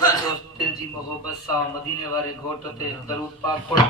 दिल जी मोहब्बत सा मदीने वाले घोट ते दरूद पाक पढ़।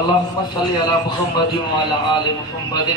अल्लाहुम्मा सल्ली अला मुहम्मद व अला आलि मुहम्मद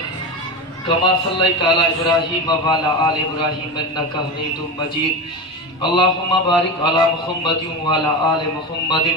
कमा सल्लैता अला इब्राहीम व अला आलि इब्राहीम इन्नका हमीदुम मजीद। अल्लाहुम्मा बारिक अला मुहम्मद व अला आलि मुहम्मद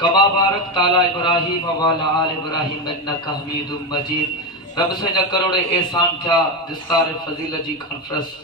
कमा बारकता अला इब्राहीम व अला आलि इब्राहीम इन्नका हमीदुम मजीद। रब से जा करोड़े एहसान थिया दिस्तार फजीलत जी कॉन्फ्रेंस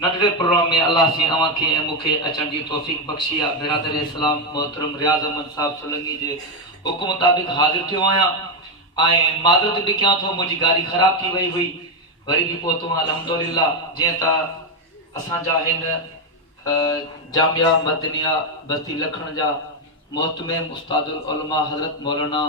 नंढड़े प्रोग्राम में अल्लाह से अवां खे मुखे अचण जी तौफीक बख्शी आहे। बिरादर इस्लाम मोहतरम रियाज़ अहमद साहब सोलंकी जे हुकुम मुताबिक हाज़िर थियो आहियां ऐं माज़रत बि कयां थो, मुंहिंजी गाड़ी ख़राब थी वई हुई, वरी बि पहुतो अल्हम्दुलिल्लाह। जीअं त असांजा हिन जामिया मदनिया बस्ती लखण जा मोहतमिम उस्तादुल उलमा हज़रत मौलाना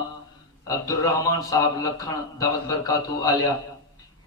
अब्दुल रहमान साहब लखण दावत बरकातू आलिया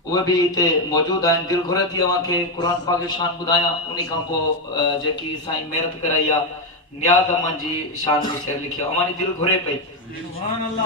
उहे भी इते मौजूद आहिनि। दिल घुरे थी अवां खे क़ुरान पाक जो शान ॿुधायां, उन खां पोइ जेकी साईं महिनत कराई आहे नियाज़ अहमद जी शान में शेर लिखियो। अवां जी दिल घुरे पई,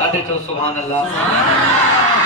ॾाढे चओ सुभान अल्लाह।